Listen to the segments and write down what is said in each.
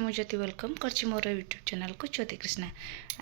ମୁଁ ଜ୍ୟୋତି ୱେଲକମ୍ କରିଛି ମୋର ୟୁଟ୍ୟୁବ୍ ଚ୍ୟାନେଲ୍କୁ ଜ୍ୟୋତି କୃଷ୍ଣା।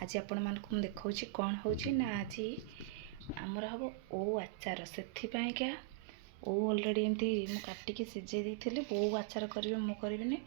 ଆଜି ଆପଣମାନଙ୍କୁ ମୁଁ ଦେଖାଉଛି କ'ଣ ହେଉଛି ନା, ଆଜି ଆମର ହେବ ଓଉ ଆଚାର। ସେଥିପାଇଁକା ଓଉ ଅଲରେଡ଼ି ଏମିତି ମୁଁ କାଟିକି ସିଝେଇ ଦେଇଥିଲି। ଓଉ ଆଚାର କରିବେ, ମୁଁ କରିବିନି,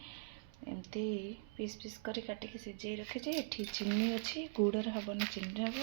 ଏମିତି ପିସ୍ ପିସ୍ କରି କାଟିକି ସିଝେଇ ରଖିଛି। ଏଠି ଚିନି ଅଛି, ଗୁଡ଼ରେ ହେବନି, ଚିନିରେ ହେବ।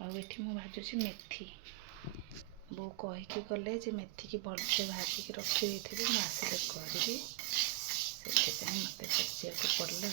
ଆଉ ଏଠି ମୁଁ ଭାଜୁଛି ମେଥି। ବୋଉ କହିକି ଗଲେ ଯେ ମେଥିକି ଭଲସେ ଭାଜିକି ରଖିଦେଇଥିବୁ, ମୁଁ ଆସିଲେ କରିବି, ସେଥିପାଇଁ ମୋତେ ଭାଜିବାକୁ ପଡ଼ିଲା।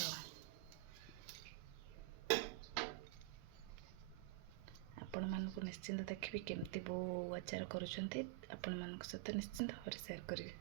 ଆପଣମାନଙ୍କୁ ନିଶ୍ଚିନ୍ତ ଦେଖିବି କେମିତି ବୋଉ ଆଚାର କରୁଛନ୍ତି, ଆପଣମାନଙ୍କ ସହିତ ନିଶ୍ଚିନ୍ତ ଭାବରେ ସେୟାର କରିବି।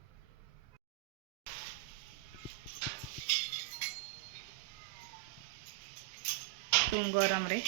ଗରମରେ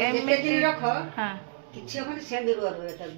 ଏମିତି ରଖ କିଛି ହବନି, ସେମିତି ରୁଆ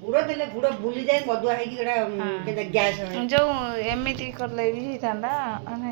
ଗୁଡ଼ ଦେଲେ ଗୁଡ଼ ବୁଲିଯାଏ, ମଦୁଆ ହେଇକି ଏଟା ଗ୍ୟାସ୍ ଯେଉଁ ଏମିତି କଲେ ବି ହେଇଥାନ୍ତା। ମାନେ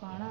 କ'ଣ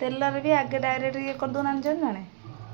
ତେଲରେ ବି ଆଗେ ଡାଇରେକ୍ଟ ଇଏ କରିଦେଉନାହାନ୍ତି, ଜଣେ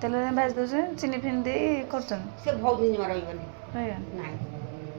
ତେଲରେ ଭାଜି ଦେଉଛନ୍ତି, ଚିନି ଫିନି ଦେଇ କରୁଛନ୍ତି। ସେ ବହୁତ ଦିନ ରହିବନି, ନାହିଁ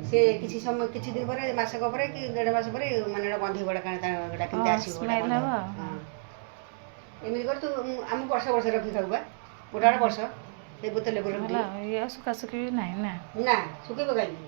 ସେ କିଛି ସମୟ, କିଛି ଦିନ ପରେ, ମାସକ ପରେ କି 1.5 ମାସ ପରେ ମାନେ ଗନ୍ଧେଇ ବଡ଼ କାରଣ କେମିତି ଆସିବ, ସ୍ମେଲ୍ ହେବ। ଏମିତି କରି ତୁ ଆମେ ବର୍ଷ ରଖି ଖାଉ ବା, ଗୋଟେ ବର୍ଷ ସେ ବୋତଲ ଇଏ ଶୁଖାଶୁଖି ବି ନାହିଁ ନା ଶୁଖେଇବ କାହିଁକି?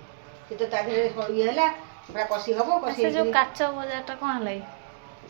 ସେ ତ ତା ଦେହରେ ଇଏ ହେଲା, ପୁରା କଷି ହେବ। ସେ ଯେଉଁ କାଚ ବଜାରଟା କ'ଣ ହେଲା?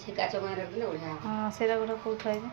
ସେ କାଚ ବଜାର ରଖିଲେ ବଢ଼ିଆ। ହଁ, ସେଇଟା ଗୋଟେ କେଉଁଠୁ ଆଇବ?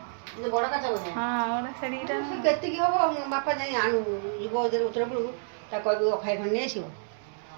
ବଡ଼ କାଚ ବଜାର। ହଁ, ଗୋଟେ ସେଠିଟା କେତିକି ହେବ? ବାପା ଯାଇ ଆଣୁ ଯିବ ଉତ୍ତରପୁରକୁ, ତାକୁ କହିବୁ ଅଖାଇ ଖଣ୍ଡେ ନେଇ ଆସିବ।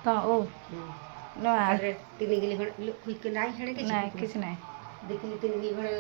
କ'ଣ ଓ 3 କିଲି ଖଣ୍ଡେ ନାହିଁ, ଛାଣେ କିଛି ନାହିଁ, 2 କିଲି 3 କିଲି ଖଣ୍ଡେ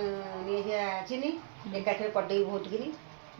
ନେଇଆସିବା ଚିନି, ଏକାଥରେ କରିଦେବି ବହୁତ କିନି।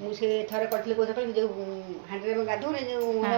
ମୁଁ ସେ ଥରେ କରିଥିଲି କୋଉ ସକାଳେ, ଯେଉଁ ହାଣ୍ଡିରେ ଆମେ ଗାଧୋଉନେ, ଯେଉଁ ତା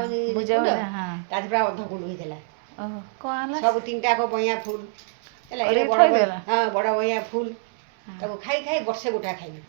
ଦେହରେ ପୁରା ଅଧ ଗୁଣ୍ଡ ହେଇଥିଲା। ସବୁ 3ଟାକ ବଇଁଆ ଫୁଲ୍ ହେଲା, ବଡ଼ ବଇଁଆ ଫୁଲ୍। ତାକୁ ଖାଇ ବର୍ଷେ ଗୋଟା ଖାଇବି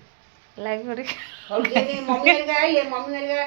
ମମି ହେରିକା ଆଇଲେ, ମମି ହେରିକା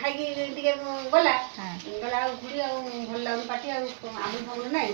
ଖାଇକି ଟିକେ ଗଲା, ଆଉ ଖୁଡ଼ି ଆଉ ଭଲ ଲାଗୁନି ପାଟି, ଆଉ ଆମ୍ବୁଲ ଫାମ୍ବୁଲ ନାହିଁ।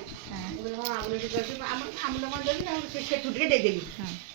ମୁଁ କହିଲି ହଁ, ଆମ୍ବୁଲ ଟିକେ କରିଦେବି, ଆମ୍ବୁଲ କ'ଣ ଦେବି, ଆଉ ସେଠୁ ଟିକେ ଦେଇଦେବି।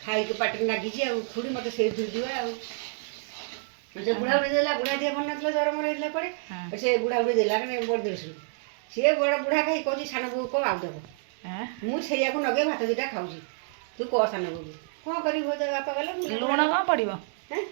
ଖାଇକି ପାଟିରେ ନାଗିଛି, ଆଉ ଖୁଡ଼ି ମୋତେ ସେଇଥିରୁ ଦିଅ। ଆଉ ସେ ବୁଢ଼ା ବୁଢ଼ୀ ଦେଲା, ବୁଢ଼ା ଦେହ ଭଲ ନଥିଲା, ଜ୍ୱର ମର ହେଇଥିଲା ପରେ, ସେ ବୁଢ଼ା ବୁଢ଼ୀ ଦେଲା ବଡ଼ ଦେଢ଼ଶୁ। ସିଏ ବଡ଼ ବୁଢ଼ା ଖାଇ କହୁଛି ସାନ ବୋଉ କହ ଆଉ ଦେବ। ମୁଁ ସେଇଆକୁ ନଗେଇ ଭାତ 2ଟା ଖାଉଛି। ତୁ କହ ସାନ ବୋଉ କ'ଣ କରିବି? ବାପା ଗଲା। ଲୁଣ କ'ଣ ପଡ଼ିବ?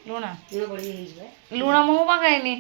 ଲୁଣ ପଡ଼ି ହେଇଯିବ। ଲୁଣ ମୁଁ ପକାଇନି,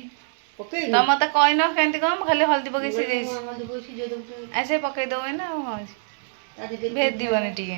ତ ମତେ କହିନ କେମିତି କ'ଣ? ମୁଁ ଖାଲି ହଳଦୀ ପକେଇ ସିଝେଇଛି। ସେ ପକେଇ ଦେବ ନା, ଭେଦିବନି ଟିକେ।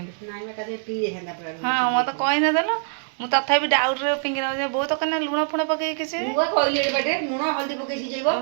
ହଁ, ମତେ କହିନଦେଲ, ମୁଁ ତଥାପି ଡାଉଟ୍ରେ ପିଙ୍ଗି ନେଉଛି। ବୋଉ ତ କହିନା ଲୁଣ ଫୁଣ ପକେଇକି କିଛି,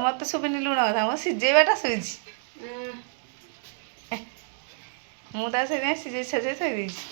ମତେ ଶୁଭିନି ଲୁଣ କଥା, ମୁଁ ସିଝେଇବାଟା ଶୁଇଛି। ମୁଁ ତା ସେଇଥିପାଇଁ ସିଝେଇ ଥୋଇ ଦେଇଛି।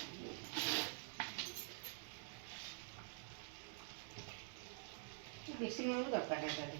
ବେଶୀ ଲୁଣ ଦରକାର ନାହିଁ।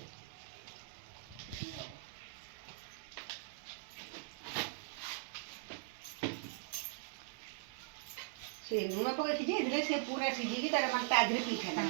ସେ ଲୁଣ ପକେଇ ସିଝେଇଥିଲେ, ସେ ପୁରା ସିଝିକି ତାର ମାନେ ତା ଦେହରେ ପିଇଥାନ୍ତା।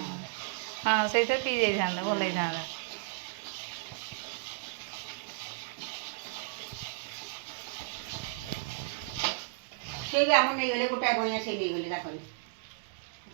ହଁ, ସେଇଥିରେ ପିଇ ଯାଇଥାନ୍ତା, ଭଲ ହେଇଥାନ୍ତା। ସେ ବି ଆମର ନେଇଗଲେ, ଗୋଟାଏ ବଇଁଆ ସେ ନେଇଗଲେ ତାଙ୍କର।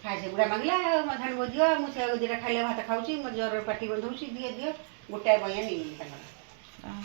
ଖାଇ ସେ ବୁଢ଼ା ମାଗିଲା, ସାନ ବୋଉ ଦିଅ, ମୁଁ ସେ 2ଟା ଖାଇଲେ ଭାତ ଖାଉଛି, ମୋ ଜ୍ୱର ପାଟି ବନ୍ଧଉଛି, ଦିଅ। ଗୋଟାଏ ବଇଁଆ ନେଇଗଲେ ତାଙ୍କର।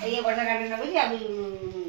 ଏଇ ବର୍ଷା କାଟି ନେଉଛି। ଆଉ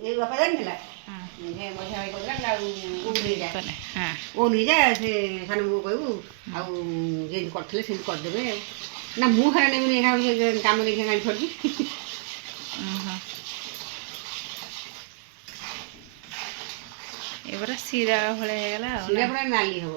ଏଇ ବାପା ଜାଣିଥିଲା, ସେ ମଝିଆ ଭାଇ କହୁଥିଲା, ଆଉ ଓ ନେଇଯା, ସେ ସାନ ବୋଉ କହିବୁ, ଆଉ ଯେମିତି କରିଥିଲେ ସେମିତି କରିଦେବେ। ନା ମୁଁ ଖରା ନେବିନି, କାମ ଦେଖି ଗାଡ଼ି ଫରୁଛି। ଏଗୁଡ଼ା ଶିରା ଭଳିଆ ହେଇଗଲା, ଶିରା ପୁରା ନାଲି ହେବ,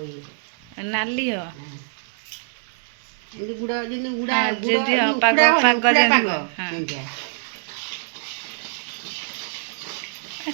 ନାଲି ହେବ। ଯେମିତି ଗୁଡ଼, ଯେମିତି ପାଗ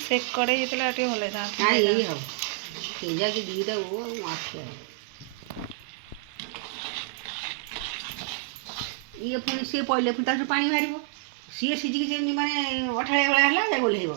ସେ କଡ଼େଇ ହେଇଥିଲା ଟିକେ ଭଲ ହେଇଥାନ୍ତା। ଏଇ ହବ ହେଇଯାଉଛି 2ଟା ଓ ମାଛ। ଇଏ ପୁଣି ସିଏ ପଇଲେ ପୁଣି ତା ଦେହରୁ ପାଣି ବାହାରିବ। ସିଏ ସିଝିକି ଯେମିତି ମାନେ ଅଠାଳିଆ ଭଳିଆ ହେଲା, ସେ ଓହ୍ଲେଇବ।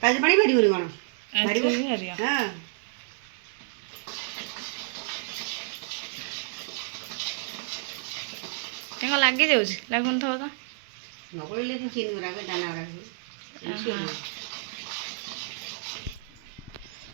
ତା ଦେହରେ ପାଣି ବାହାରିବନି କ'ଣ? ବାହାରିବ। ହଁ, ତାଙ୍କ ଲାଗିଯାଉଛି ଲାଗୁନଥିବ ତ ନ ପଡ଼ିଲେ ସେ ଚିନି ଗୁଡ଼ାକ ଦାନା ଗୁଡ଼ାକ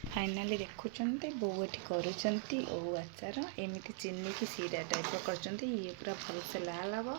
ଫାଇନାଲି ଦେଖୁଛନ୍ତି ବୋଉ ଏଠି କରୁଛନ୍ତି ଓଉ ଆଚାର ଏମିତି ଚିନିକି ସିରା ଟାଇପ୍ର କରୁଛନ୍ତି। ଇଏ ପୁରା ଭଲସେ ଲାଲ ହେବ।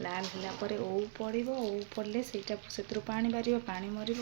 ଲାଲ ହେଲା ପରେ ଓଉ ପଡ଼ିବ। ଓଉ ପଡ଼ିଲେ ସେଇଟା ସେଥିରୁ ପାଣି ବାହାରିବ। ପାଣି ମରିବ।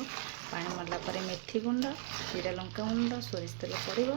ପାଣି ମରିଲା ପରେ ମେଥି ଗୁଣ୍ଡ, ଜିରା ଲଙ୍କା ଗୁଣ୍ଡ, ସୋରିଷ ତେଲ ପଡ଼ିବ।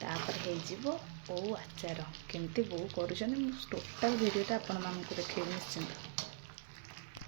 ତାପରେ ହେଇଯିବ ଓଉ ଆଚାର। କେମିତି ବୋଉ କରୁଛନ୍ତି ମୁଁ ଟୋଟାଲ ଭିଡ଼ିଓଟା ଆପଣମାନଙ୍କୁ ଦେଖେଇବି ନିଶ୍ଚିନ୍ତ।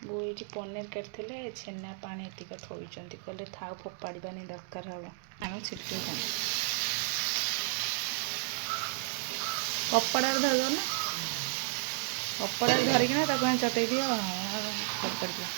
ବୋଉ ଏଇଠି ପନିର କାଟିଥିଲେ ଛେନା ପାଣି ଏତିକ ଥୋଇଛନ୍ତି। କହିଲେ ଥାଉ ଫୋପାଡ଼ିବାନି ଦରକାର ହେବ। ଆମେ ଛିଟକେଇଥାନ୍ତି କପଡ଼ାରେ ଧରିବ ନା କପଡ଼ାରେ ଧରିକିନା ତାକୁ ଚଟେଇ ଦିଅ ଫୋପାଡ଼ି ଦିଅ।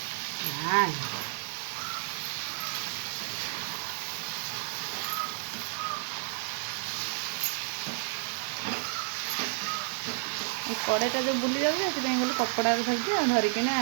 କଡ଼େଇଟା ଯେଉଁ ବୁଲି ଯାଉଛି ସେଥିପାଇଁ କହିଲେ କପଡ଼ାରେ ଧରିଦିଅ ଧରିକିନା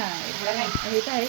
ହେଇଥାଏ।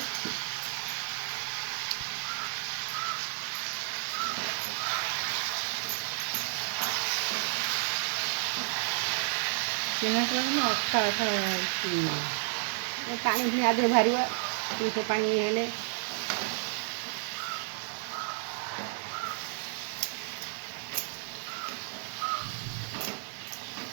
ଅଠା ଅଠା ପାଣି ପୁଣି ଆଦେହରେ ବାହାରିବ। ସେ ପାଣି ହେଲେ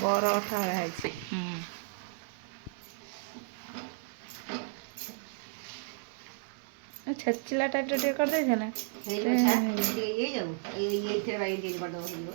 ବର ଅଠା ଭଳିଆ ହେଇଛି। ଛେଚିଲା ଟାଇପ୍ର ଟିକେ କରିଦେଇଛ ନା ହେଇଯାଉ ଏଇଥିରେ କରିଦେବ ହେଇଯିବ।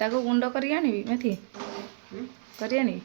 ତାକୁ ଗୁଣ୍ଡ କରିକି ଆଣିବି ମେଥି କରି ଆଣିବି।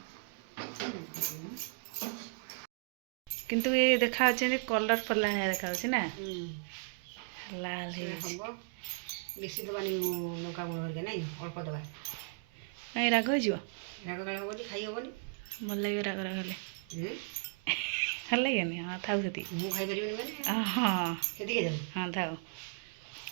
କିନ୍ତୁ ଏ ଦେଖାଯାଉଛି ଯେମିତି କଲର୍ ପଡ଼ିଲା ଭଳିଆ ଦେଖାଯାଉଛି ନା ଲାଲ ହେଇଯାଇଛି। ବେଶୀ ଦେବାନି ଲଙ୍କା ଗୁଣ୍ଡ ହେରିକା ନାଇଁ ଅଳ୍ପ ଦେବା। ନାଇଁ ରାଗ ହେଇଯିବ। ରାଗ କାଳେ ହେବନି ଖାଇ ହେବନି। ଭଲ ଲାଗିବ ରାଗ ରାଗ ହେଲେ ଭଲ ଲାଗିବନି। ହଁ ଥାଉ ସେତିକି। ମୁଁ ଖାଇପାରିବିନି ମାନେ ହଁ ସେତିକି ଦେବ। ହଁ ଥାଉ।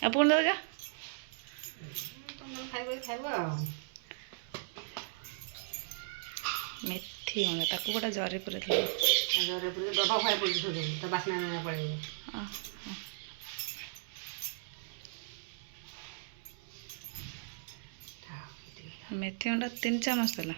ଆଉ ପୁଣି ଦେବ ତମେ ଖାଇବ ଖାଇବ ଆଉ। ମେଥି ଗୁଣ୍ଡ ତାକୁ ଗୋଟେ ଜରି ପୁରେଇଥିଲ। ଜରିରେ ପୁରେଇ ଡବା ଫାଏ ପୁରେଇ ଥୋଇଦେବୁ ତ ବାସ୍ନା ପଳେଇବ। ମେଥି ଗୁଣ୍ଡ 3 ଚାମଚ ଦେଲା।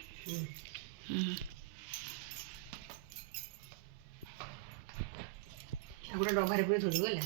ଗୋଟେ ଡବାରେ ପୁରେଇ ଥୋଇଦେବୁ ହେଲା।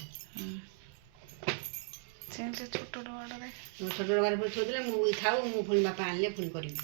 ସେମିତି ଛୋଟ ଡବାଟାରେ ଛୋଟ ଡବାରେ ପୁରେଇ ଥୋଇଦେଲେ ମୁଁ ଥାଉ ମୁଁ ପୁଣି ବାପା ଆଣିଲେ ପୁଣି କରିବି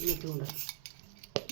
ମେଥି ଗୁଣ୍ଡ।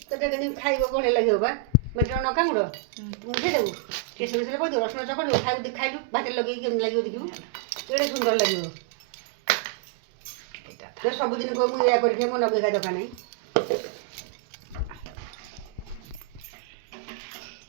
ତୋତେ କେମିତି ଖାଇବ ବଢ଼ିଆ ଲାଗିବ ବା ମେଥି ଗୁଣ୍ଡ ଲଙ୍କା ଗୁଣ୍ଡ ମିଶେଇଦେବୁ ଟିକେ ସୋରିଷ ତେଲ ପକେଇଦେବୁ ରସୁଣ ଚକଟିଦେବୁ ଖାଇଲୁ ଭାତରେ ଲଗେଇକି କେମିତି ଲାଗିବ ଦେଖିବୁ କେଡ଼େ ସୁନ୍ଦର ଲାଗିବ। ସବୁଦିନ ମୁଁ ଏଇଆ କରିକି ମୋ ଲଗେଇବା ଦରକାର ନାହିଁ।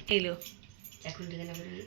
ହେଇଲୋ ଚାକୁଳି ଟିକେ ଲଗେଇଦେବି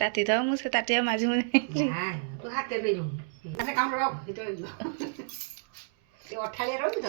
ତାତି ଥାଉ ମୁଁ ସେ ତାଟିଆ ମାଝି ମାଝି ତୁ ହାତରେ ନେଇଯିବୁ କାଉଣ୍ଟର ରଖ ଯେତେବେଳେ ଯିବ ସେ ଅଠାଳିଆ ରହୁଛି ତ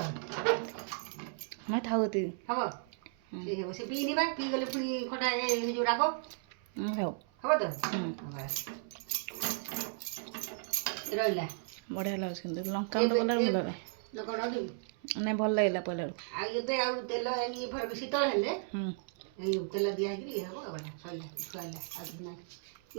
ହଁ ଥାଉ ଏତିକି ହବ। ସେ ହେବ ସେ ପିଇନି ବା ପିଇଗଲେ ପୁଣି ଖଟା ହେଇଯିବ ରାଗ ହଉ ହବ ତ ରହିଲା। ବଢ଼ିଆ ଲାଗୁଛି କିନ୍ତୁ ଲଙ୍କା ଗୁଣ୍ଡ କଲାରୁ ଭଲ ଲାଗେ। ନାଇଁ ଭଲ ଲାଗିଲା ପଇଲା ବେଳକୁ। ଆଉ ଏବେ ଆଉ ତେଲ ଶୀତଳ ହେଲେ ତେଲ ଦିଆ ହେଇକିରି ଇଏ ହେବ ସରିଲା ଛୁଆଇଲା ଆଉ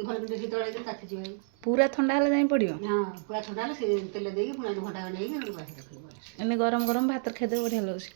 ଭଲ କିନ୍ତୁ ଶୀତଳ ହେଇକିରି ତାତିଯିବ। ପୁରା ଥଣ୍ଡା ହେଲେ ଯାଇ ପଡ଼ିବ। ହଁ ପୁରା ଥଣ୍ଡା ହେଲେ ସେ ତେଲ ଦେଇକି ପୁଣି ଘଣ୍ଟା ନେଇକି ରଖିବ। ଏମିତି ଗରମ ଗରମ ଭାତରେ ଖାଇଦେବ ବଢ଼ିଆ ଲାଗୁଛି।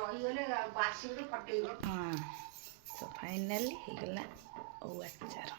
ରହିଗଲେ ବାସିରୁ ଫଟେଇବ। ହଁ ତ ଫାଇନାଲି ହେଇଗଲା ଓଉ ଆଚାର।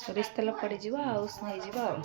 ସୋରିଷ ତେଲ ପଡ଼ିଯିବ ଆଉ ହେଇଯିବ ଆଉ।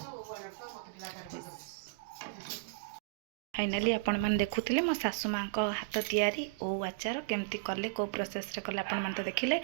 ଫାଇନାଲି ଆପଣମାନେ ଦେଖୁଥିଲେ ମୋ ଶାଶୁ ମାଆଙ୍କ ହାତ ତିଆରି ଓଉ ଆଚାର କେମିତି କଲେ କେଉଁ ପ୍ରୋସେସ୍ରେ କଲେ ଆପଣମାନେ ତ ଦେଖିଲେ।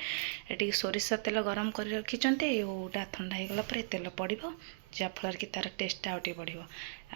ଏଠିକି ସୋରିଷ ତେଲ ଗରମ କରି ରଖିଛନ୍ତି। ଓଉଟା ଥଣ୍ଡା ହେଇଗଲା ପରେ ତେଲ ପଡ଼ିବ ଯାହାଫଳରେ କି ତା'ର ଟେଷ୍ଟଟା ଆଉ ଟିକେ ବଢ଼ିବ।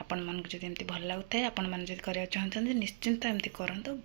ଆପଣମାନଙ୍କୁ ଯଦି ଏମିତି ଭଲ ଲାଗୁଥାଏ ଆପଣମାନେ ଯଦି କରିବାକୁ ଚାହୁଁଛନ୍ତି ନିଶ୍ଚିନ୍ତ ଏମିତି କରନ୍ତୁ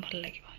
ଭଲ ଲାଗିବ।